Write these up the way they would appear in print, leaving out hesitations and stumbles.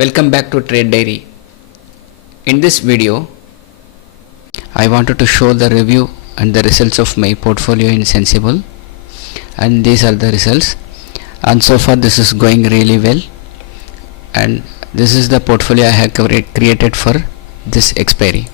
Welcome back to Trade Diary. In this video, I wanted to show the review and the results of my portfolio in Sensible, and these are the results. And so far this is going really well, and this is the portfolio I have created for this expiry.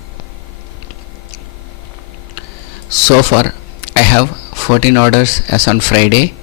So far I have 14 orders as on Friday,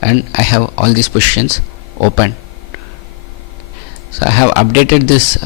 and I have all these positions open. So I have updated this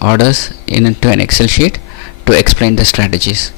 orders into an Excel sheet to explain the strategies.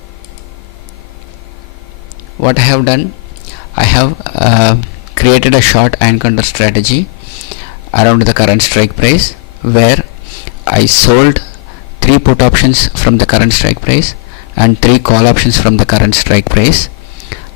What I have done, I have created a short and counter strategy around the current strike price, where I sold 3 put options from the current strike price and 3 call options from the current strike price,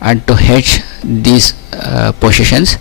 and to hedge these positions,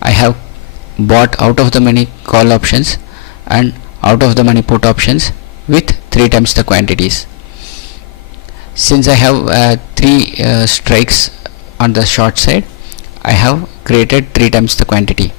I have bought out of the money call options and out of the money put options with 3 times the quantities. Since I have 3 strikes on the short side, I have created 3 times the quantity.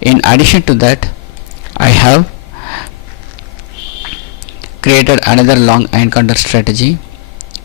In addition to that, I have created another long and counter strategy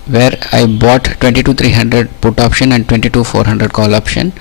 where I bought 22,300 put option and 22,400 call option,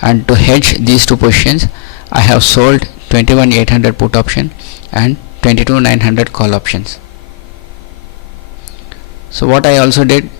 and to hedge these 2 positions, I have sold 21,800 put option and 22,900 call options. So what I also did,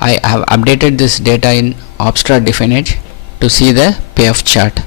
I have updated this data in Opstra Definage to see the payoff chart.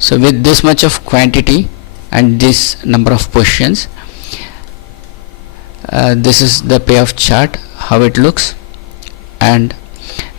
So with this much of quantity and this number of positions, this is the payoff chart, how it looks, and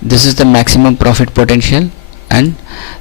this is the maximum profit potential, and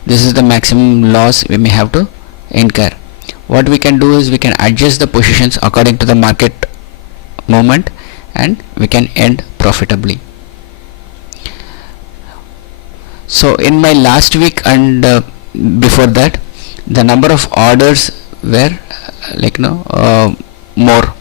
this is the maximum loss we may have to incur. What we can do is we can adjust the positions according to the market movement, and we can end profitably. So in my last week and before that, the number of orders were more,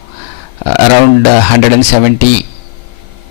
around 170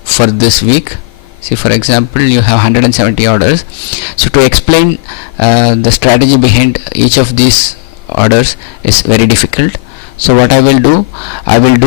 for this week. See, for example, you have 170 orders. So to explain the strategy behind each of these orders is very difficult. So what I will do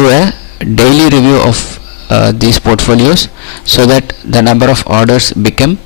a daily review of these portfolios, so that the number of orders become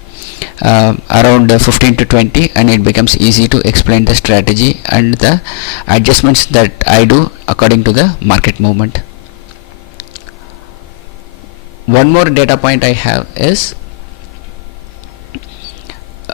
around 15 to 20, and it becomes easy to explain the strategy and the adjustments that I do according to the market movement. One more data point I have is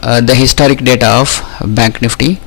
the historic data of Bank Nifty.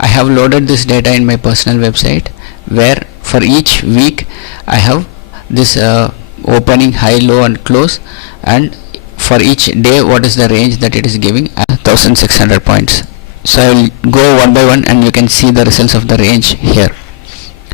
I have loaded this data in my personal website, where for each week I have this opening, high, low and close, and for each day what is the range that it is giving at 1600 points. So I will go one by one, and you can see the results of the range here.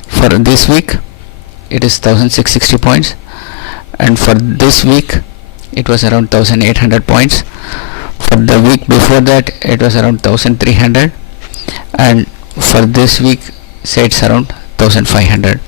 For this week it is 1660 points, and for this week it was around 1800 points. For the week before that it was around 1300, and for this week say it's around 1500.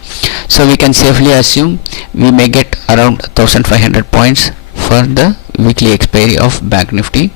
So we can safely assume we may get around 1500 points for the weekly expiry of Bank Nifty.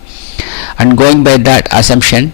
And going by that assumption,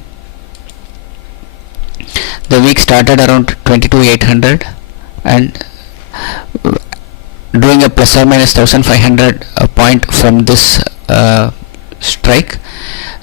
the week started around 22,800, and doing a plus or minus 1500 point from this strike,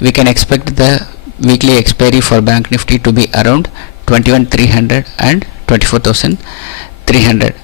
we can expect the weekly expiry for Bank Nifty to be around 21,300 and 24,300.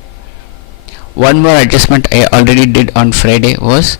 One more adjustment I already did on Friday was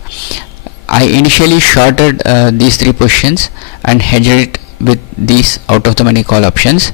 I initially shorted these 3 positions and hedged it with these out of the money call options,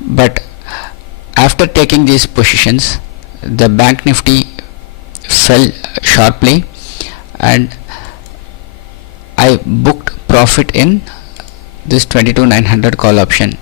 but after taking these positions, the Bank Nifty fell sharply, and I booked profit in this 22,900 call option,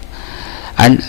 and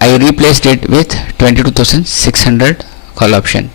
I replaced it with 22,600 call option.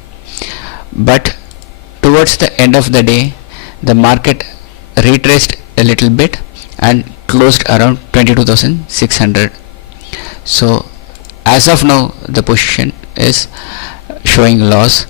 But towards the end of the day, the market retraced a little bit and closed around 22,600. So as of now the position is showing loss,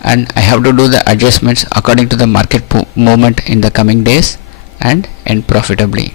and I have to do the adjustments according to the market movement in the coming days and end profitably.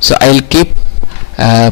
So I'll keep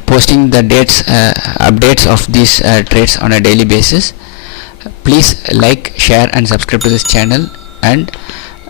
posting the dates updates of these trades on a daily basis. Please like, share and subscribe to this channel, and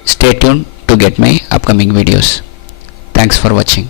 stay tuned to get my upcoming videos. Thanks for watching.